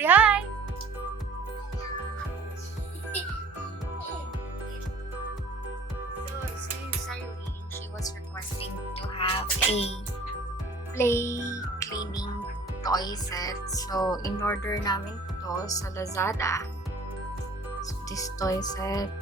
Say hi! So, since Irene, she was requesting to have a play cleaning toy set. So, in-order namin to sa Lazada. So, this toy set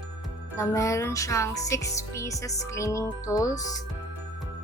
na meron siyang 6 pieces cleaning tools.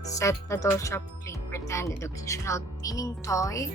Set na daw siya play pretend educational cleaning toy.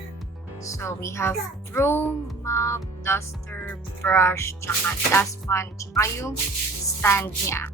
So, we have broom, mop, duster, brush, tsaka dustpan, tsaka yung stand niya.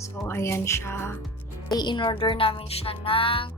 So, ayan siya. In-order namin siya ng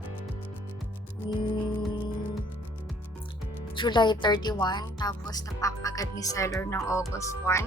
July 31. Tapos, napack agad ni seller ng August 1.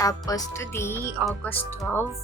Tapos, today, August 12,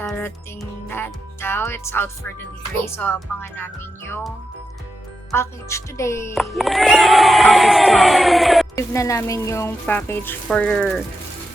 darating na daw. It's out for delivery. So, abangan namin yung package today. August 12. Give na namin yung package for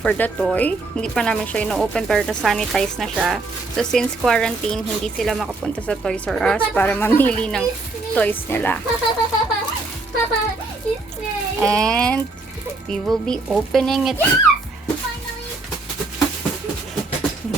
the toy. Hindi pa namin siya ino-open pero na-sanitize na siya. So, since quarantine, hindi sila makapunta sa Toys R Us para mamili ng toys nila. And we will be opening it.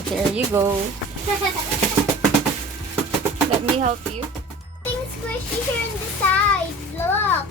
There you go. Let me help you. Things squishy here on the side. Look.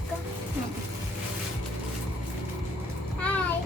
Hi.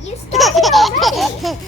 You started already.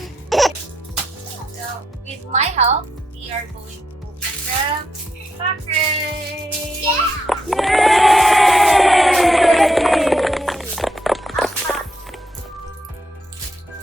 So, with my help, we are going to open the package.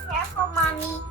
Careful, mommy.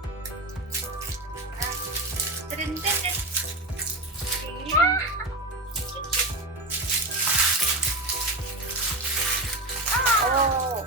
Oh.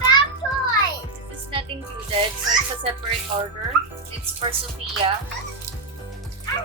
Fab toys. This is not included, so it's a separate order. It's for Sophia.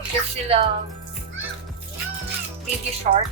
Because she loves baby shark.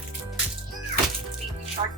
Baby shark.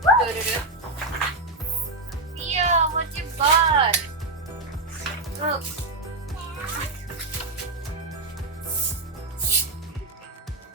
Sophia, what you bought? Look.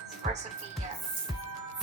It's for Sophia.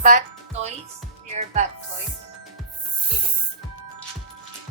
Bat toys. They're bat toys.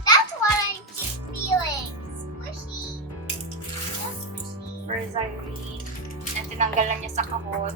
That's what I keep feeling. Squishy. So squishy. For Zyrene. And tinanggal lang niya sa kahon.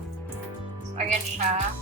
So, ayan siya.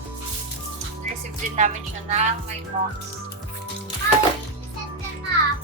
Receive din namin siya ng my box. How do you set them up?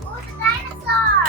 Oh, the dinosaur.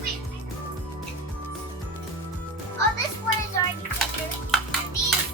Wait. Oh, this one is already figured. And these.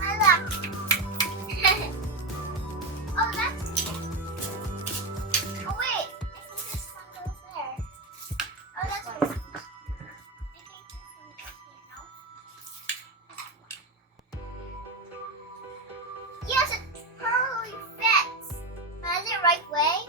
My luck. Oh, that's. Oh, wait. I think this one goes there. Oh, that's one. I think this one goes here, no? Yes, it totally fits. But is it right way?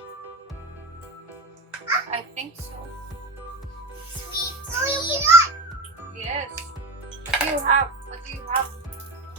I think so. Sweet, sweet. Yes. What do you have? What do you have?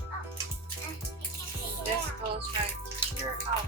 I can't take it This out. goes right here out.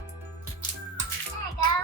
There you go.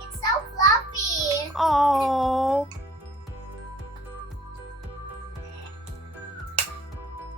It's so fluffy. Oh.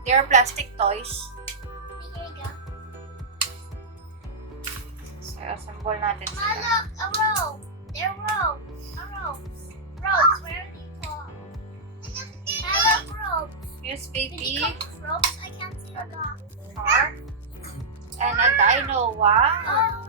They are plastic toys. Here you go. So, assemble natin Ma, sila. look, a rope. They're ropes. A rope. Ropes, where are they from? I love ropes. Yes, Did baby. you come with ropes? I can't see the dog. Shark. And a dino. Wow. Oh.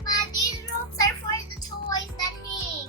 Ma, these ropes are for the toys that hang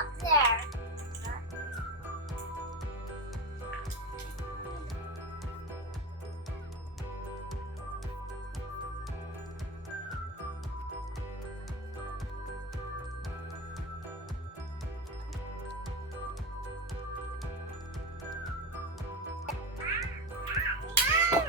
up there.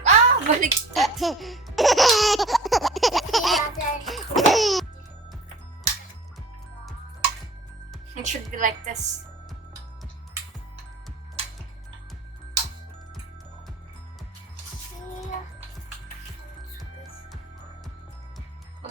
Ah, baliktad. Yeah, there. It should be like this.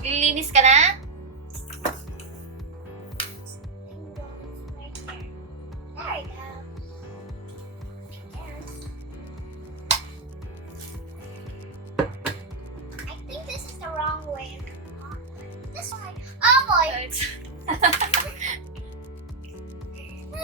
Lilinis ka na? Right there. There we go. I think this is the wrong way. This way. Oh boy.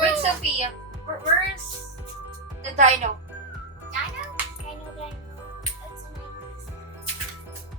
Wait, Sophia. Where's the dino? Dino? Dino. It's a nice.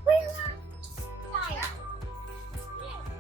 Where's Dino?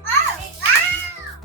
Oh, wow.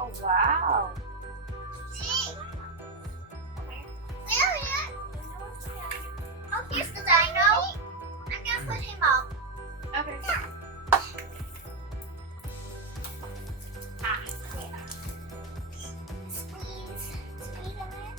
Oh, wow. See? Oh, here's the dino. I'm gonna put him up. Okay. Squeeze. Squeeze him in.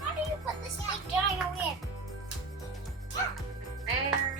How do you put this big dino in? Yeah. There.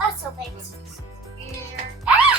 Oh, so big. Here. Ah!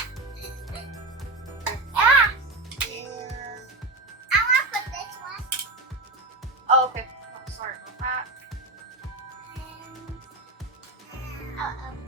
Ah! Here. I want to put this one. Oh, okay. Oh, sorry about that. And, I got it.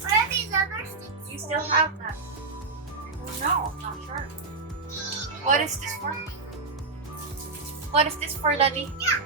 Where are these other sticks? You still have that? No, I'm not sure. What is this for? What is this for, Daddy? Yeah.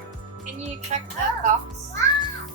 Can you check the box? Wow.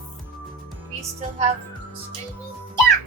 We still have stick. Yeah.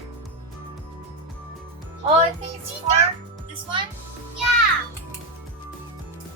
Oh, I think it's for this one. Yeah.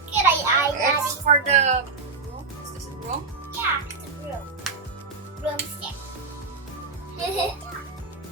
Good eye, It's Daddy. for the broom. Is this a broom? Yeah, it's a broom. Broomstick.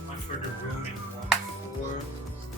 One for the room and one for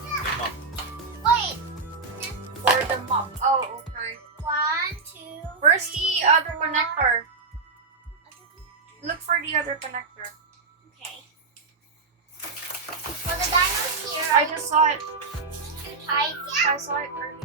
the mop. Wait. For the mop. Oh, okay. 1, 2. Where's the other connector? Look for the other connector. Okay. Well, the dino's here. I just saw it. too tight. I saw it earlier.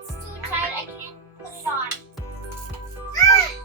It's too tight. I can't put it on.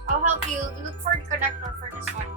I'll help you. Look for the connector for this one.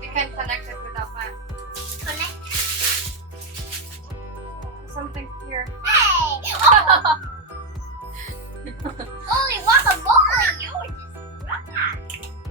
We can connect it without that. Connect. Something here. Hey! Oh! Holy guacamole! You were just rock.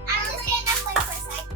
I'm just gonna play for a sec.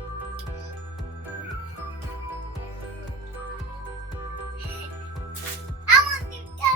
I want to go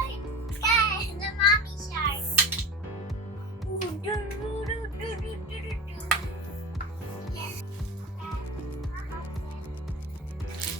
the mommy shark.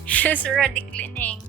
She's already cleaning.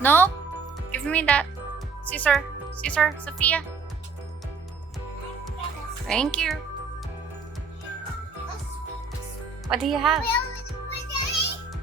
No? Give me that. Scissor. Scissor, Sophia. Thank you. What do you have?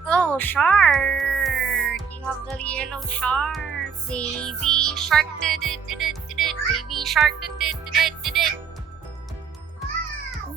Oh, shark. You have the yellow shark. Baby shark. Baby shark.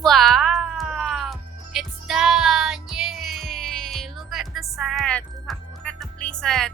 Wow. It's done. Yay. Look at the set. Look at the playset.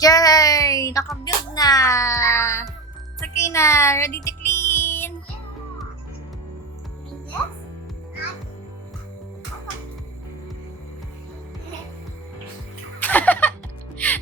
Yay! Naka-build na. It's okay na. Ready to clean.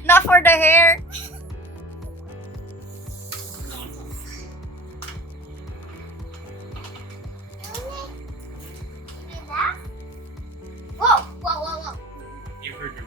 Not for the hair. Whoa, whoa, whoa, whoa. Give her the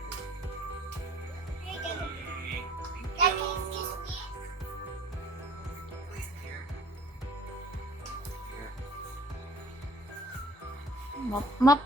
Daddy, excuse me.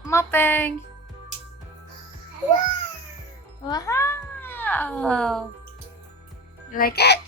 Mopping. Wow. You like it?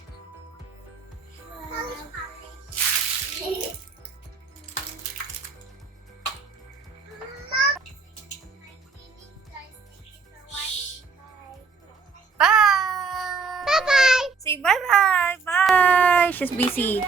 Bye. Bye-bye. Say bye-bye. Bye. She's busy.